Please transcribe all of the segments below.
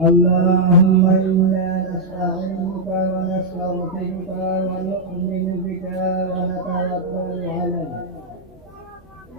اللهم إنا نستعينك ونستغفرك ونؤمن بك ونتوكل عليك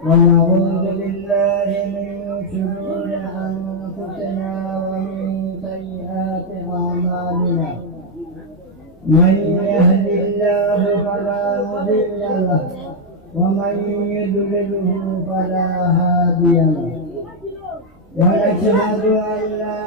ونعوذ بالله من شرور أنفسنا ومن سيئات أعمالنا من يهد الله فلا مضل له ومن يضلله فلا هادي له ونشهد أن لا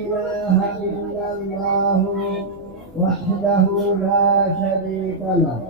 إله إلا الله وحده لا شريك له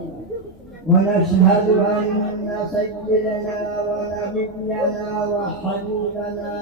ونشهد أن سيدنا ونبينا وحبيبنا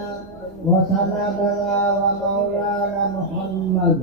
وسندنا ومولانا محمد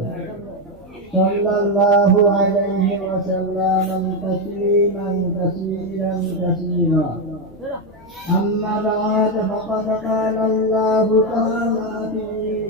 صلى الله عليه وسلم تسليما كثيرا كثيرا. أما بعد فقد قال الله تعالى في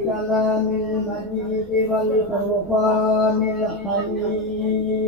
كلام المجيد والفرقان الحميد: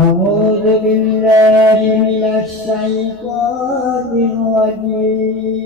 أعوذ بالله من الشيطان الرجيم.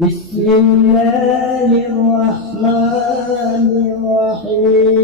بسم الله الرحمن الرحيم.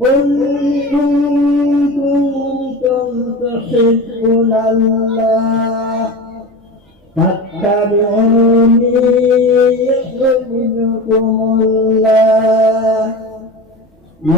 قل إن كنتم تحبون الله فاتبعوني يحببكم الله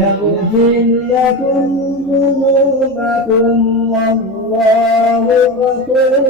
يغفر لكم ذنوبكم والله غفور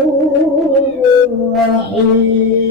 رحيم.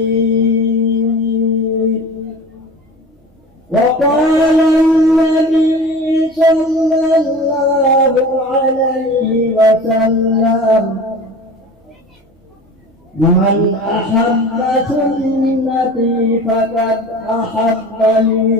وقال النبي صلى الله عليه وسلم: من أحب سنتي فقد أحبني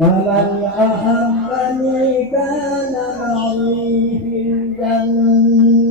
ومن أحبني كان معي في الجنة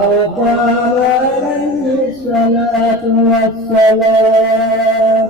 أو قال عليه الصلاة والسلام.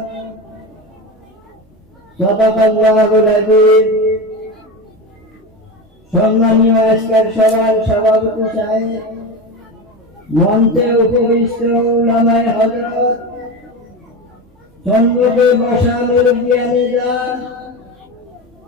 صدق الله العظيم. সম্মানীয় আজকের সভার সভাপতি সাহেব, মঞ্চে উপবিষ্ট উলামায়ে হযরত, সম্মুখে বসা মুরব্বিয়ানেরা,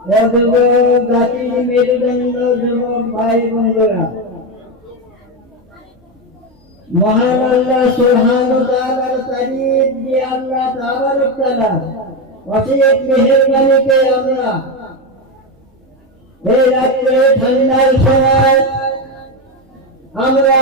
যুবক জাতির মেরুদণ্ড যুবক ভাই বন্ধুরা, মহান আল্লাহ সুবহানাহু ওয়া তাআলার তারিফ দিয়ে আল্লাহ তাবারক তাআলা অশেষ মেহেরবানিতে আমরা এই রাত্রে ঠান্ডার সময় আমরা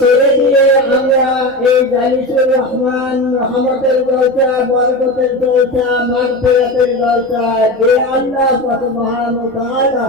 ছেড়ে দিয়ে আমরা এই জালিসুর রহমান রহমতের জলসা, বরকতের জলসা, মাগফিরাতের জলসা, যে আল্লাহ সুবহানাহু ওয়া তাআলা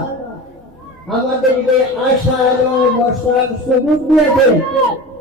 আমাদেরকে আশার ও বর্ষার সুযোগ দিয়েছেন,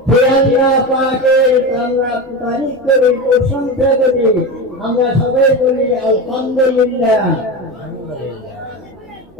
সে আল্লাহ পাকের আমরা তারিফ করি, প্রশংসা করি। আমরা সবাই বলি আলহামদুলিল্লাহ।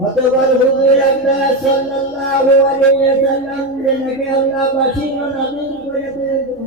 অতঃপর হুজুর আকরাম সাল্লাল্লাহু আলাইহি ওয়াসাল্লাম যিনাকে আল্লাহ বাশীর ও নাযীর করে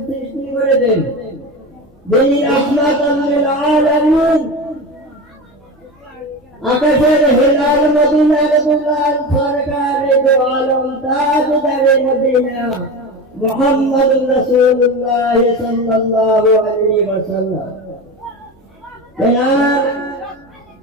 সৃষ্টি করেছেন, যিনি রাহমাতাল লিল আলামিন, আকাশের হেলাল মদিনার দুলাল সরকারে দো আলম তাজদারে মদিনা মুহাম্মদুর রাসূলুল্লাহ সাল্লাল্লাহু আলাইহি ওয়াসাল্লাম।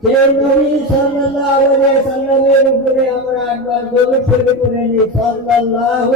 সেই নবী সাল্লাল্লাহু আলাইহি ওয়াসাল্লামের উপরে আমরা একবার দরুদ শরীফ পড়ে নিই, সাল্লাল্লাহু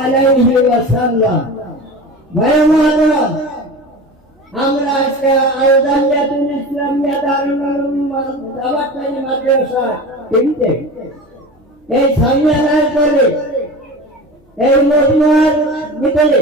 আলাইহি ওয়াসাল্লাম। ভাই মহতরম, আমরা আজকে আল-জামিয়াতুল ইসলামিয়া দারুল উলুম দাওয়াতুল মাদ্রাসা তিনটে এই সামিয়ানার করে এই মজমার ভিতরে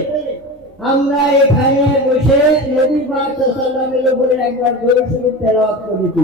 আমরা এখানে বসে নবী পাক সাল্লাল্লাহু আলাইহি ওয়াসাল্লামের একবার দরুদ শরীফ তেলাওয়াত করেছি।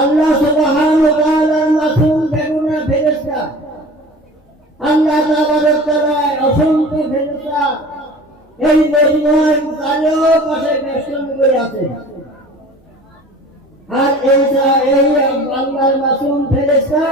আল্লাহ সুবহানাহু ওয়া তাআলার মাসুম বেগুনা ফেরেশতা, আল্লাহ তাবারক তাআলা অসংখ্য ফেরেশতা এই মজমার চারপাশে বেষ্টন করে আছে। আর এই আল্লাহর মাসুম ফেরেশতা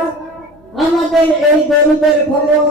আমাদের এই দরুদের খবর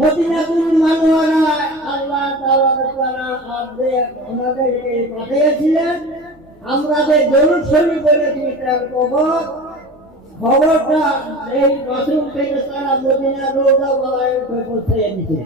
মদিনাতুল মুনাওয়ারা আল্লাহ তাআলা আমাদেরকে পাঠিয়েছিলেন। আমরা যে দরুদ শরীফ বলেছি তার খবর খবরটা এই রাসূল থেকে তারা মদিনা রওজা মুবারকে পৌঁছে দিয়েছে।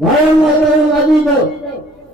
ভয়ঙ্কর নদী তো,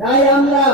তাই আমরা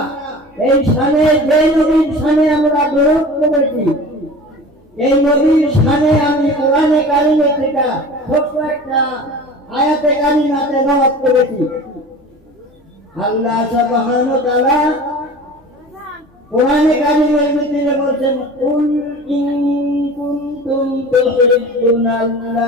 এই শানে, যে নবীর শানে আমরা দরুদ পড়েছি, এই নবীর শানে আমি কোরআনে কারিমে থেকে ছোট্ট একটা আয়াতে কারিমা তেলাওয়াত করেছি। আল্লাহ সুবহানাহু ওয়া তাআলা কোরআনে কারিমের ভিতরে বলছেন, কুল ইন কুনতুম তুহিব্বুনাল্লাহ।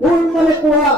কুল মানে কুয়া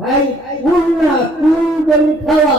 ভাই, কুল না, কুল মানে খাওয়া,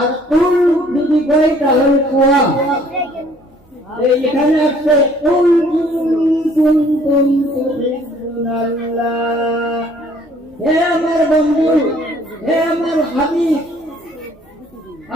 আর কুল যদি কই তাহলে কুয়া। এখানে আছে কুল ইন কুনতুম তুহিব্বুনাল্লাহ। হে আমার বন্ধু, হে আমার হাবিব,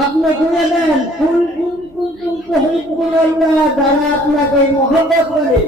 আপনি বলে দেন কুল ইন কুনতুম তুহিব্বুনাল্লাহ, যারা আপনাকে মহব্বত করে,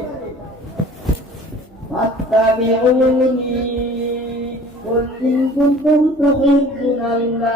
ফাত্তাবিউনি কুল ইন কুনতুম তুহিব্বুনাল্লাহ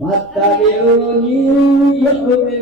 ফাত্তাবিউনি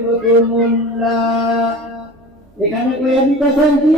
ইউহিব্বুকুমুল্লাহ। এখানে কয়ে দিতেছেন কি,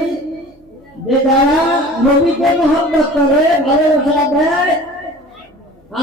যে যারা নবীকে মহব্বত করে, ভালোবাসা দেয়,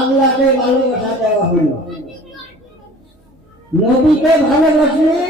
আল্লাহকে ভালোবাসা দেওয়া হইল। নবীকে ভালোবাসলে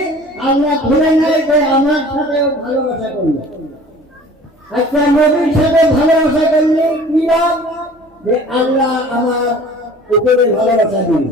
আল্লাহ ধরে নেয় যে আমার সাথেও ভালোবাসা করল। আচ্ছা, নবীর সাথে ভালোবাসা করলে কি লাভ? যে আল্লাহ আমার উপরে ভালোবাসা দিল।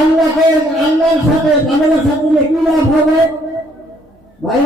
আল্লাহকে, আল্লাহর সাথে ভালোবাসা দিলে কি লাভ হবে ভাই?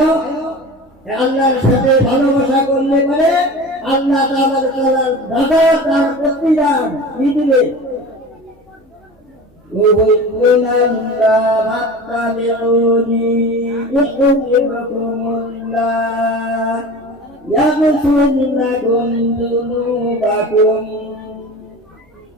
আল্লাহর সাথে ভালোবাসা করলে পরে আল্লাহ তাআলার দাদা তার প্রতিদান কি দিবে?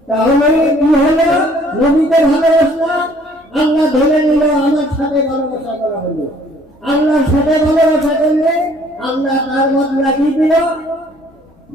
তাহলে কি হলো? নবীকে ভালোবাসলাম, আল্লাহ ধরে নিল, আমার সাথে ভালোবাসা করা হলো। আল্লাহর সাথে ভালোবাসা করলে আল্লাহ তার বদলা কি দিল?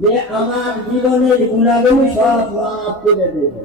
যে আমার জীবনের গুণাগুলি সব মাফ করে দেবে।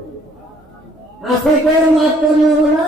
আছে কেউ মাফ করবে না?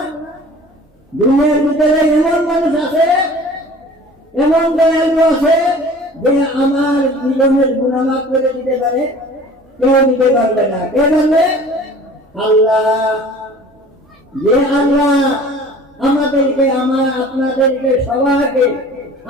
দুনিয়ার ভিতরে এমন মানুষ আছে, এমন দয়ালু আছে যে আমার জীবনের গুণা মাফ করে দিতে পারে? কেউ দিতে পারবে না। কে বলবে? আল্লাহ। যে আল্লাহ আমাদেরকে, আপনাদেরকে, সবাইকে,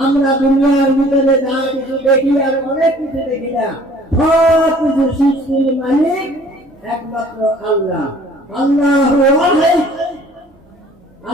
আমরা দুনিয়ার ভিতরে যা কিছু দেখি আর অনেক কিছু দেখি না, সব কিছু সৃষ্টির মালিক একমাত্র আল্লাহ। আল্লাহ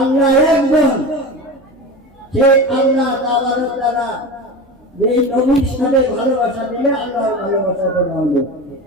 আল্লাহ একজন। সেই আল্লাহ তাআলা এই নবীর সাথে ভালোবাসা দিলে আল্লাহর ভালোবাসা করা হলো।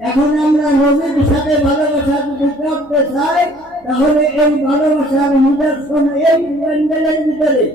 এখন আমরা নবীর সাথে ভালোবাসা যদি করতে চাই, তাহলে এই ভালোবাসার নিদর্শন এই প্যান্ডেলের ভিতরে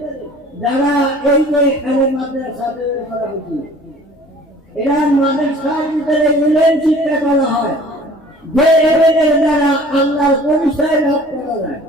যারা এই যে এখানে মাদ্রাসা তৈরি করা হচ্ছে, এরা মাদ্রাসার ভিতরে ইলম শিক্ষা করা হয়, যে এলেমের দ্বারা আল্লাহর পরিচয় লাভ করা যায়,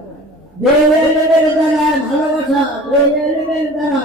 যে এলেমের দ্বারা ভালোবাসা, যে এলেমের দ্বারা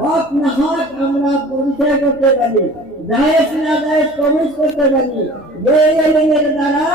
হক না হক আমরা পরিচয় করতে পারি, জায়েজ না জায়েজ প্রবেশ করতে পারি, যে এলেমের দ্বারা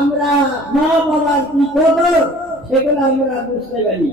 আমরা মা বাবার কি খবর সেগুলো আমরা বুঝতে পারি,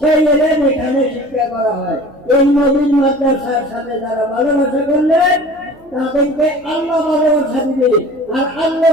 সেই এলেম এখানে শিক্ষা করা হয়। এই নবীর মাদ্রাসার সাথে যারা ভালোবাসা করলে তাদেরকে আল্লাহ ভালোবাসা দিবে। আর আল্লাহ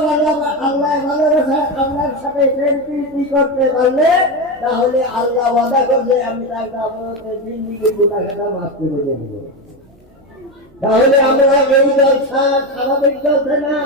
ভালোবাসা আল্লাহর সাথে প্রীতি করতে পারলে তাহলে আল্লাহ ওয়াদা করলে আমি তাকে আপনাদের জিন্দেগির গুনাহটা মাফ করে দেব। তাহলে আমরা এই জলসা স্বাভাবিক জলসা না,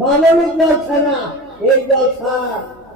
মানবিক জলসা না, এই জলসা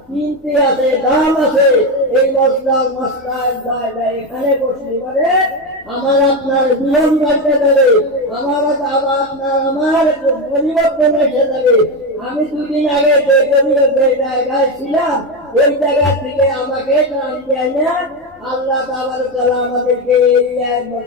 কিনতে আছে, দাম আছে। এই মশলা এখানে বসলে মানে আমার আপনার জীবন বাড়তে যাবে, আমার পরিবর্তন এসে যাবে। আমি দুদিন আগে যে পরিবর্তন জায়গায় ছিলাম, ওই জায়গা থেকে আমাকে আল্লাহ তাআলা আমাদেরকে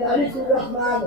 জালিসুর রহমান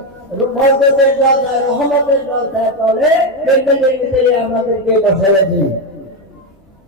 বরকতের জলসায়, রহমতের জলসায় তলে ভিতরে আমাদেরকে বসালেন।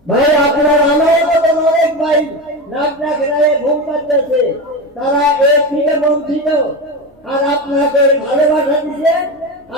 ভাই আপনার আমার মতো অনেক ভাই নাক ডাক রায়ে ঘুম পাচ্ছে, তারা এর থেকে বঞ্চিত। আর আপনাকে ভালোবাসা দিচ্ছেন,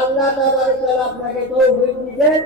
আল্লাহ তাআলা আপনাকে তৌফিক দিচ্ছেন,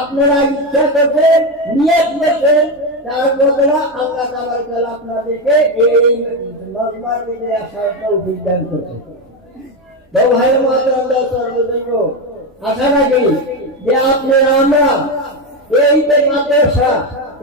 আপনারা ইচ্ছা করছেন, নিয়ত করছেন, তার বদলা আল্লাহ তাআলা আপনাদেরকে এই মজমার ভিতরে আসার তৌফিক দান করছেন। তো ভাই মাতরম সর্বজন্য আশা রাখি যে আপনারা আমরা এই যে মাদ্রাসা,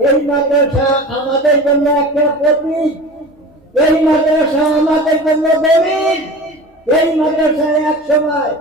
এই মাদ্রাসা আমাদের জন্য একটা প্রতীক, এই মাদ্রাসা আমাদের জন্য দলিল। এই মাদ্রাসায় এক সময়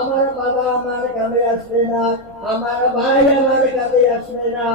আমার বাবা আমার কাছে আসবে না, আমার ভাই আমার কাছে আসবে না,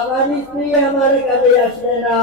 আমার স্ত্রী আমার কাছে আসবে না,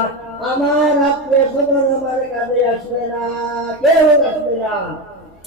আমার আত্মীয় স্বজন আমার কাছে আসবে না, কেউ আসবে না।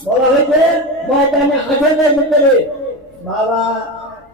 বলা হয়েছে ময়দানে হাসরের ভিতরে বাবা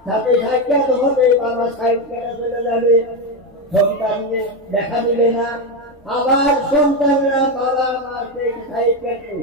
সাথে সাক্ষাৎ হবে, বাবা সাইড কেটে চলে যাবে, সন্তানকে দেখা দিবে না, আবার সন্তানরা বাবা মাকে সাইড কেটে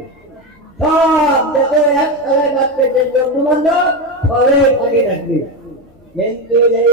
সব দেখো এক তলায় বাচ্চাদের বন্ধু বান্ধব ঘরে ফাঁকে থাকবে। কিন্তু এই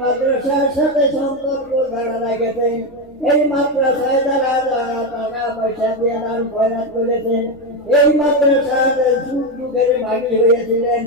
মাদ্রাসার সাথে সম্পর্ক যারা রেখেছেন, এই মাদ্রাসায় যারা যারা টাকা পয়সা দিয়ে দান খয়রাত করেছেন, এই মাদ্রাসার যুগের ভাগী হয়েছিলেন,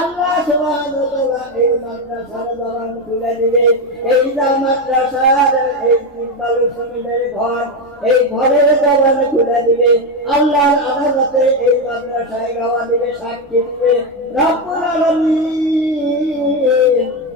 আল্লাহ সুবহানাহু ওয়া তাআলা এই মাদ্রাসার জবান খুলে দিবে। এই মাদ্রাসার এই ইকবালুল সমিদের ঘর, এই ঘরের জবান খুলে দিবে। আল্লাহর আদালতে এই মাদ্রাসায় গাওয়া দিবে, সাক্ষী দিবে রব্বুল আলামিন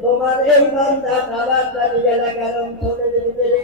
তোমার এই বান্দা কাবাতারি এলাকার অঞ্চলের ভিতরে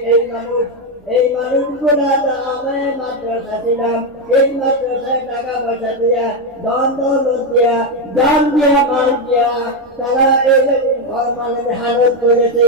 এই মানুষগুলা আমি মাদ্রাসা ছিলাম, এই মাদ্রাসায় টাকা পয়সা দিয়া ধন দৌলত দিয়া জান দিয়া মাল দিয়া তারা এই ঘর মানে হারত করেছে।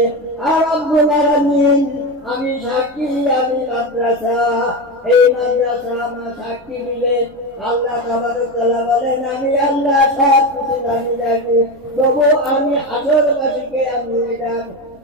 আর রব্বুল আলামিন আমি সাক্ষী, আমি মাদ্রাসা, এই মাদ্রাসা আমার সাক্ষী দিলে আল্লাহ তাবারক তাআলা বলেন আমি আল্লাহ সব কিছু জানি রাখি, তবু আমি হাসরবাসীকে আমি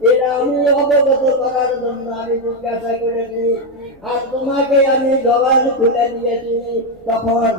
এটা আমি অবগত করার জন্য আমি জিজ্ঞাসা করেছি, আর তোমাকে আমি জবান খুলে দিয়েছি। তখন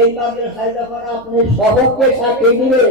এই মাদ্রাসায় যখন আপনি সবককে সাক্ষী দিবে,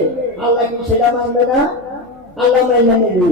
আল্লাহ কি সেটা মানবে না? আল্লাহ মাইনা নেবে।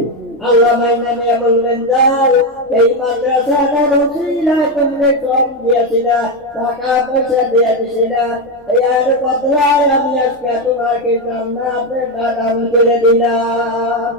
আল্লাহ মাইনা নিয়ে বলবেন যাও এই মাদ্রাসাটার উসিলায় তোমরা কম দিয়েছিলা, টাকা পয়সা দিয়েছিলা, এর বদলায় আমি আজকে তোমাকে জান্নাতের দান করে দিলাম।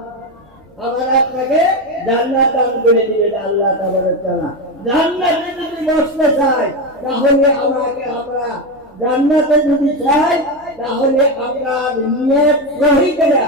আমার আপনাকে জান্নাত দান করে দিবে আল্লাহ তাবারক তাআলা। জান্নাতে যদি বসতে চাই তাহলে আমরা জান্নাতে যদি চাই তাহলে আমরা নিয়ত সহি করে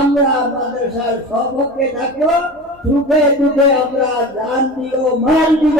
আমরা মাদ্রাসার সবকে থাকবো, সুখে দুঃখে আমরা দান দিব, মাল দিব,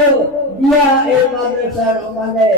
দিয়া এই মাদ্রাসার মানে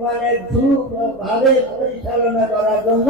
ভাবে পরিচালনা করার জন্য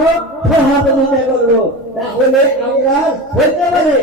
সহযোগিতা করবো। তাহলে আমরা হইতে পারে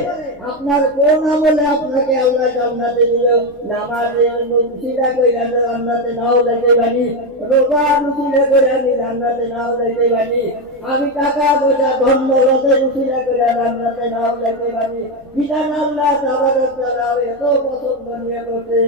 আপনার কোন আমলে আপনাকে আল্লাহ জান্নাতে দিল, নামাজে উসিলা কইরা জান্নাতে নাও যাইতে পারি, রোজা উসিলা করে আমি জান্নাতে নাও যাইতে পারি, আমি টাকা পয়সা ধন দৌলতে উসিলা করে জান্নাতে নাও যাইতে পারি। বিধান আল্লাহ তাবারক তাআলা এত পছন্দ নিয়ে করতে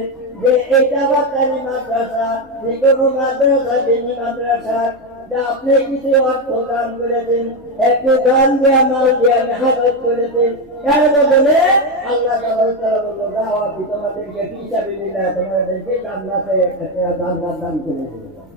যে এইটা বাকারি মাদ্রাসা, যে কোনো মাদ্রাসা, দিনী মাদ্রাসা আপনি কিছু অর্থ দান করে দিন, একটু গান দিয়া মাল দিয়া মেহনত করে দিন, এর বদলে আল্লাহ তাবারক তাআলা বলল যাও আমি তোমাদেরকে হিসাবে দিলাম, তোমাদেরকে জান্নাতে একটা জান্নাত দান করে দিলাম।